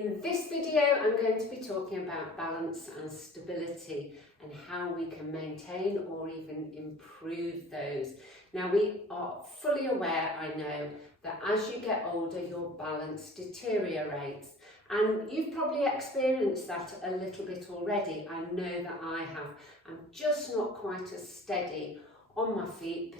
In this video, I'm going to be talking about balance and stability and how we can maintain or even improve those. Now, we are fully aware, I know, that as you get older, your balance deteriorates. And you've probably experienced that a little bit already. I know that I have. I'm just not quite as steady on my feet,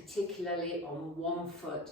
particularly on one foot,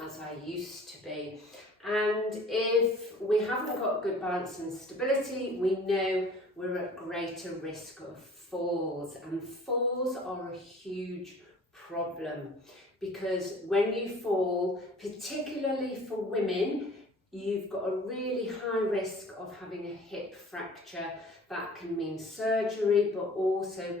as I used to be. And if we haven't got good balance and stability, we know we're at greater risk of falls. And falls are a huge problem because when you fall, particularly for women, you've got a really high risk of having a hip fracture. That can mean surgery, but also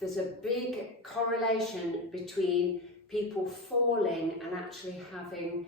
there's a big correlation between people falling and actually having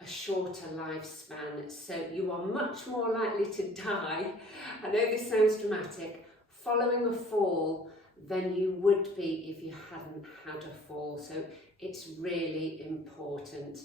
a shorter lifespan. So you are much more likely to die, I know this sounds dramatic, following a fall than you would be if you hadn't had a fall. So it's really important.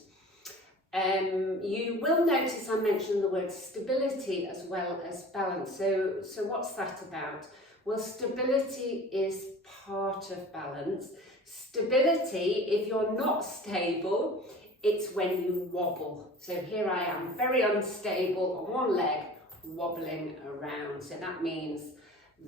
You will notice I mentioned the word stability as well as balance. So what's that about? Well, stability is part of balance. Stability, if you're not stable, it's when you wobble. So here I am, very unstable on one leg, wobbling around. So that means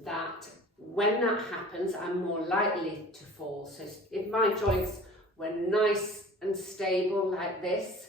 that when that happens, I'm more likely to fall. So if my joints were nice and stable like this,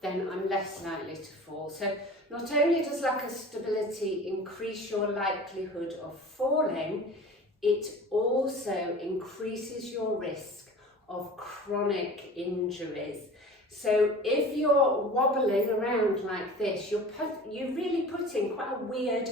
then I'm less likely to fall. So not only does lack of stability increase your likelihood of falling, it also increases your risk of chronic injuries. So if you're wobbling around like this, you're really putting quite a weird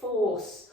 force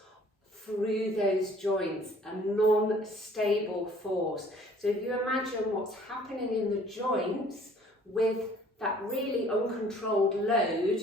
through those joints, a non-stable force. So if you imagine what's happening in the joints with that really uncontrolled load,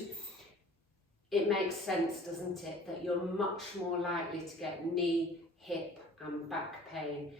it makes sense, doesn't it, that you're much more likely to get knee, hip and back pain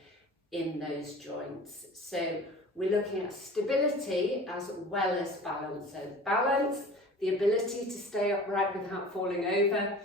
in those joints. So we're looking at stability as well as balance. So balance, the ability to stay upright without falling over,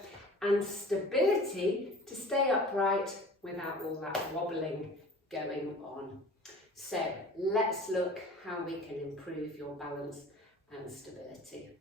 and stability to stay upright without all that wobbling going on. So let's look how we can improve your balance and stability.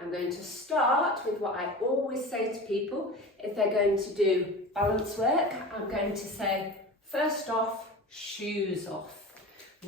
I'm going to start with what I always say to people if they're going to do balance work. I'm going to say, first off, shoes off.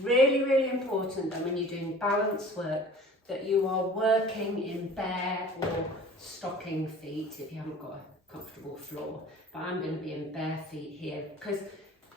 Really, really important that when you're doing balance work that you are working in bare or stocking feet if you haven't got a comfortable floor. But I'm going to be in bare feet here because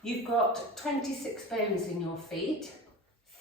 you've got 26 bones in your feet,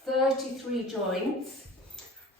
33 joints,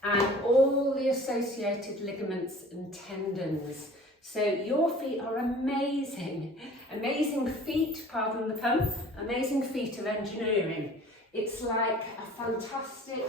and all the associated ligaments and tendons. So your feet are amazing. Amazing feet, pardon the pun, amazing feat of engineering. It's like a fantastic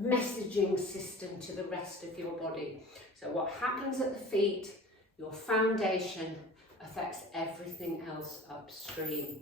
messaging system to the rest of your body. So what happens at the feet, your foundation, affects everything else upstream.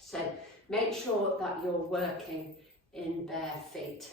So make sure that you're working in bare feet.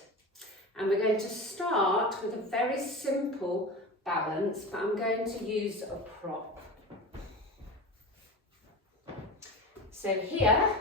And we're going to start with a very simple balance, but I'm going to use a prop. So here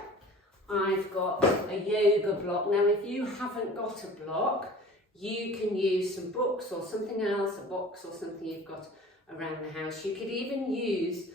I've got a yoga block. Now if you haven't got a block, you can use some books or something else, a box or something you've got around the house. You could even use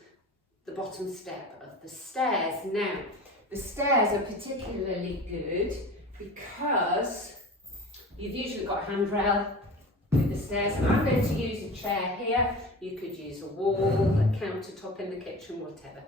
the bottom step of the stairs. Now, the stairs are particularly good because you've usually got a handrail with the stairs. I'm going to use a chair here. You could use a wall, a countertop in the kitchen, whatever.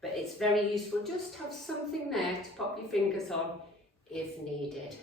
But it's very useful just to have something there to pop your fingers on if needed.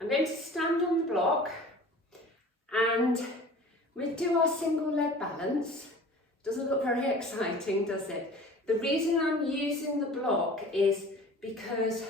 I'm going to stand on the block and we'll do our single leg balance. Doesn't look very exciting, does it? The reason I'm using the block is because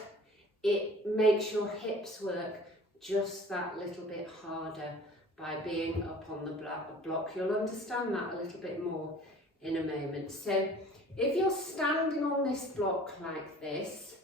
it makes your hips work just that little bit harder by being up on the block. You'll understand that a little bit more in a moment. So if you're standing on this block like this,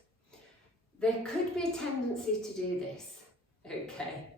there could be a tendency to do this. Okay.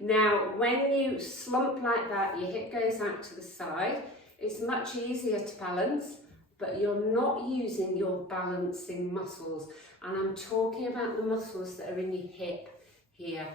Now, when you slump like that, your hip goes out to the side, It's much easier to balance, but you're not using your balancing muscles. And I'm talking about the muscles that are in your hip here.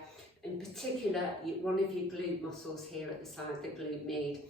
In particular, one of your glute muscles here at the side, the glute med.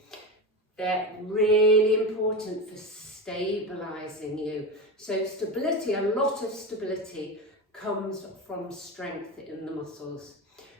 They're really important for stabilising you. So stability, a lot of stability comes from strength in the muscles.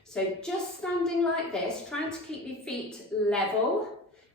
So just standing like this, trying to keep your feet level,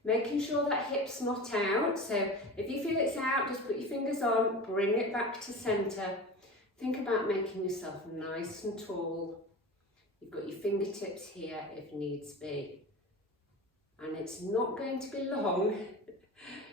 making sure that hip's not out. So if you feel it's out, just put your fingers on, bring it back to centre. Think about making yourself nice and tall. You've got your fingertips here if needs be. And it's not going to be long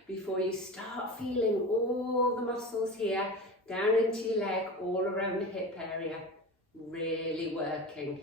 before you start feeling all the muscles here down into your leg, all around the hip area, really working.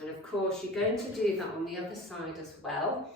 And of course, you're going to do that on the other side as well.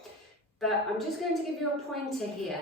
But I'm just going to give you a pointer here.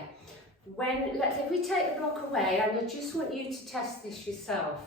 If we take the block away, and I just want you to test this yourself.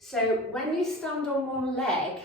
So when you stand on one leg,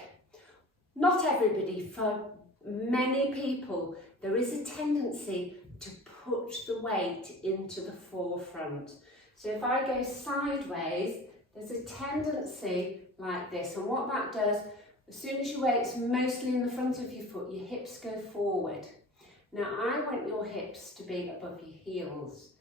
not everybody, for many people, there is a tendency to put the weight into the forefront. So if I go sideways, there's a tendency like this. And what that does, as soon as your weight's mostly in the front of your foot, your hips go forward. Now, I want your hips to be above your heels.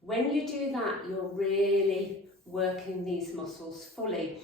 When you do that, you're really working these muscles fully.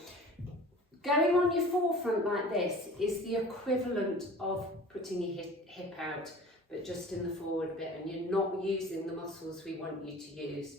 Going on your forefront like this is the equivalent of putting your hip out, but just in the forward bit, and you're not using the muscles we want you to use.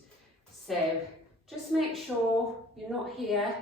So just make sure you're not here,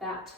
that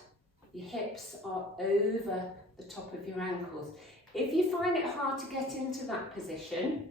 your hips are over the top of your ankles. If you find it hard to get into that position,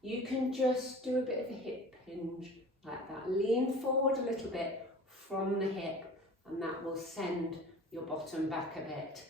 you can just do a bit of a hip hinge like that. Lean forward a little bit from the hip, and that will send your bottom back a bit.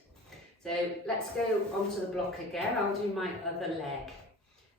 So let's go onto the block again. I'll do my other leg.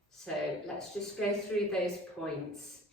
So let's just go through those points.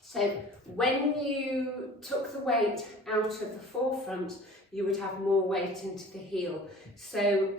So when you took the weight out of the forefront, you would have more weight into the heel. So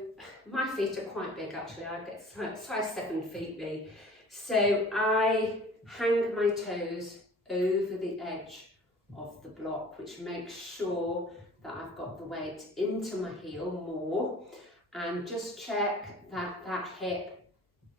my feet are quite big actually. I get size 7 feet me. So I hang my toes over the edge of the block, which makes sure that I've got the weight into my heel more, and just check that that hip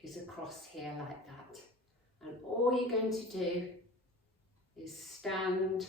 is across here like that. And all you're going to do is stand,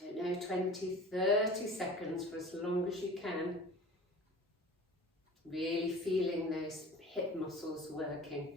I don't know, 20, 30 seconds for as long as you can, really feeling those hip muscles working.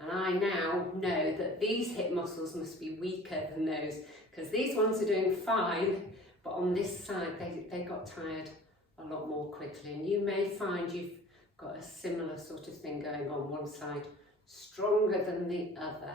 And I now know that these hip muscles must be weaker than those, because these ones are doing fine, but on this side they got tired a lot more quickly. And you may find you've got a similar sort of thing going on, one side stronger than the other.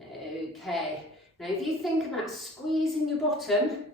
Okay, now if you think about squeezing your bottom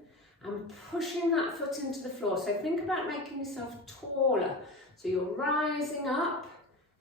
and pushing that foot into the floor, so think about making yourself taller. So you're rising up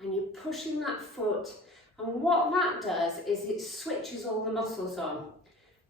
and you're pushing that foot, and what that does is it switches all the muscles on.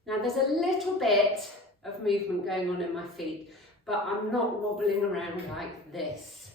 Now there's a little bit of movement going on in my feet, but I'm not wobbling around like this.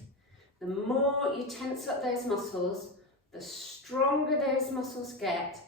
The more you tense up those muscles, the stronger those muscles get,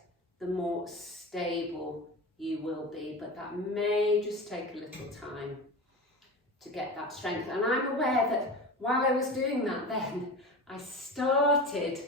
the more stable you will be, but that may just take a little time to get that strength. And I'm aware that while I was doing that then, I started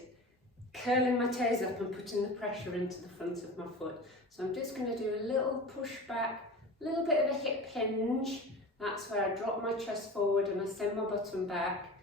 curling my toes up and putting the pressure into the front of my foot. So I'm just going to do a little push back, a little bit of a hip hinge. That's where I drop my chest forward and I send my bottom back,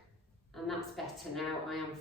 and that's better now. I am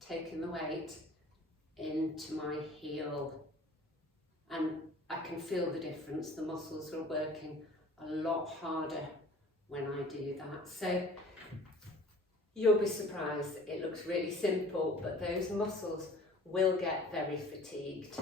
taking the weight into my heel, and I can feel the difference. The muscles are working a lot harder when I do that. So you'll be surprised. It looks really simple, but those muscles will get very fatigued.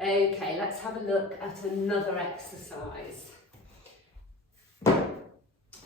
Okay, let's have a look at another exercise.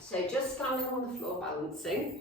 So just standing on the floor balancing.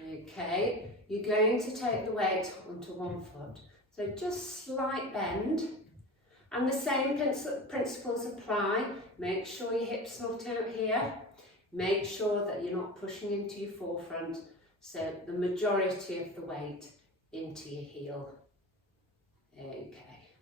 Okay, you're going to take the weight onto one foot. So just slight bend, and the same principles apply. Make sure your hips not out here. Make sure that you're not pushing into your forefront. So the majority of the weight into your heel. Okay,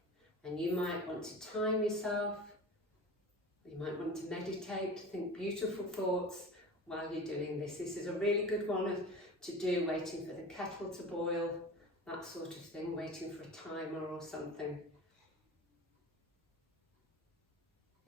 and you might want to time yourself. You might want to meditate, think beautiful thoughts while you're doing this. This is a really good one to do, waiting for the kettle to boil, that sort of thing, waiting for a timer or something.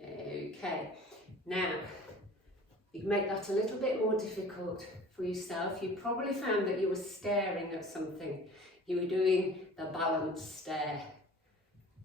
Okay, now you can make that a little bit more difficult for yourself. You probably found that you were staring at something. You were doing the balance stare.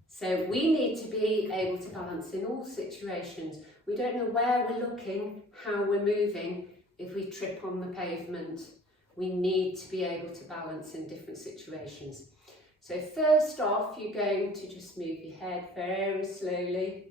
So we need to be able to balance in all situations. We don't know where we're looking, how we're moving, if we trip on the pavement. We need to be able to balance in different situations. So first off, you're going to just move your head very slowly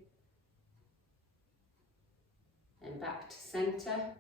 and back to centre.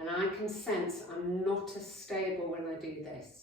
And I can sense I'm not as stable when I do this.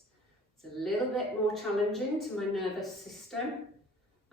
It's a little bit more challenging to my nervous system,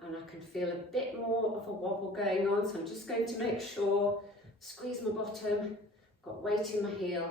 and I can feel a bit more of a wobble going on. So I'm just going to make sure, squeeze my bottom, got weight in my heel,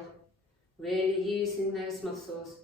really using those muscles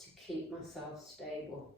to keep myself stable.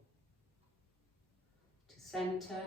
To centre,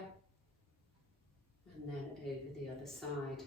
and then over the other side.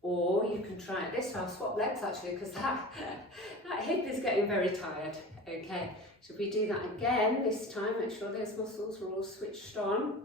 Or you can try it this way. I'll swap legs actually, because that hip is getting very tired. Okay, so if we do that again this time, make sure those muscles are all switched on.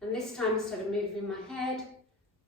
And this time, instead of moving my head,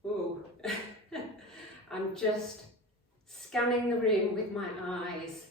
ooh, I'm just scanning the room with my eyes,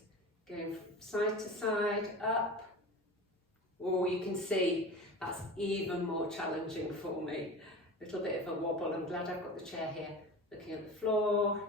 going from side to side, up. Oh, you can see that's even more challenging for me. A little bit of a wobble. I'm glad I've got the chair here. Looking at the floor,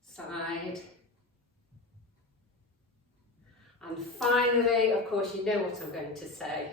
side. And finally, of course, you know what I'm going to say.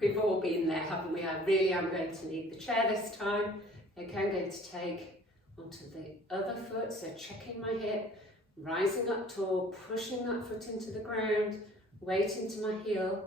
We've all been there, haven't we? I really am going to need the chair this time. Okay, I'm going to take onto the other foot, so checking my hip, rising up tall, pushing that foot into the ground, weight into my heel,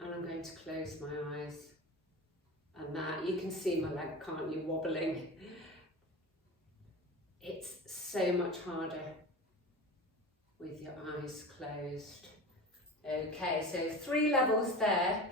and I'm going to close my eyes. And that, you can see my leg, can't you, wobbling. It's so much harder with your eyes closed. Okay, so 3 levels there.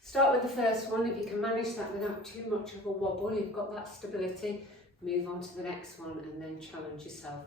Start with the first one. If you can manage that without too much of a wobble, you've got that stability, move on to the next one and then challenge yourself,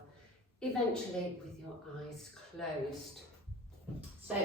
eventually with your eyes closed. So,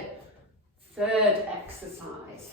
third exercise.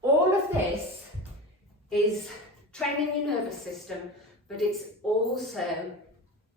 All of this is training your nervous system, but it's also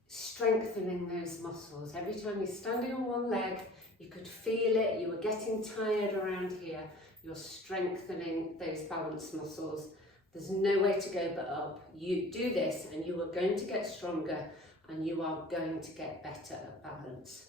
strengthening those muscles. Every time you're standing on one leg, you could feel it, you were getting tired around here, you're strengthening those balance muscles. There's no way to go but up. You do this and you are going to get stronger and you are going to get better at balance.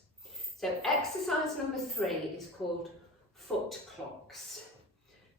So exercise number 3 is called foot clocks.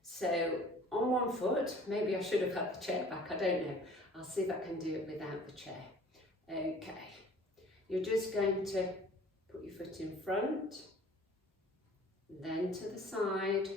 So on one foot, maybe I should have had the chair back, I don't know. I'll see if I can do it without the chair. Okay, you're just going to put your foot in front, then to the side,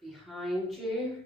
behind you,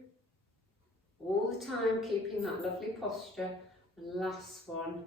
all the time keeping that lovely posture, and last one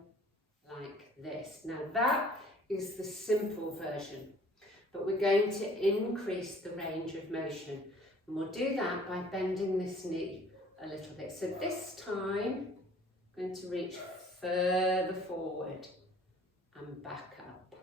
like this. Now that is the simple version, but we're going to increase the range of motion, and we'll do that by bending this knee a little bit. So this time, I'm going to reach further forward and back up.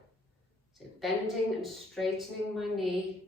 So bending and straightening my knee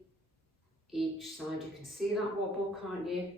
each side. You can see that wobble, can't you?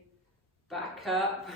Back up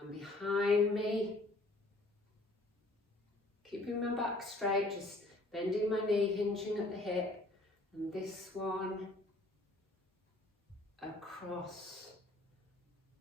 and behind me. Keeping my back straight, just bending my knee, hinging at the hip. And this one across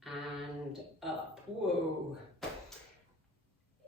and up. Whoa.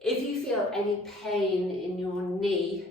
If you feel any pain in your knee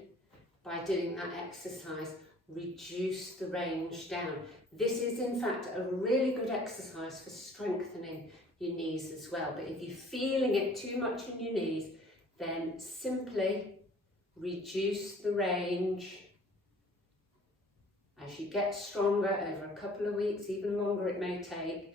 by doing that exercise, reduce the range down. This is in fact a really good exercise for strengthening your knees as well. But if you're feeling it too much in your knees, then simply reduce the range. As you get stronger over a couple of weeks, even longer it may take,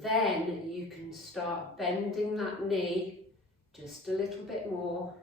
then you can start bending that knee just a little bit more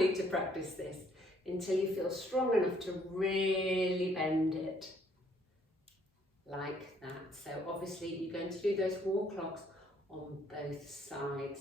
need to practice this until you feel strong enough to really bend it. Like that. So obviously you're going to do those wall clogs on both sides.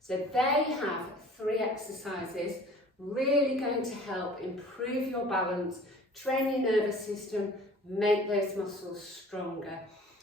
So there you have 3 exercises really going to help improve your balance, train your nervous system, make those muscles stronger.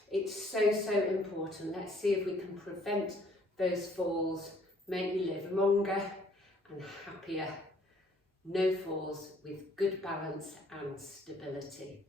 It's so important. Let's see if we can prevent those falls, make you live longer and happier. No falls with good balance and stability.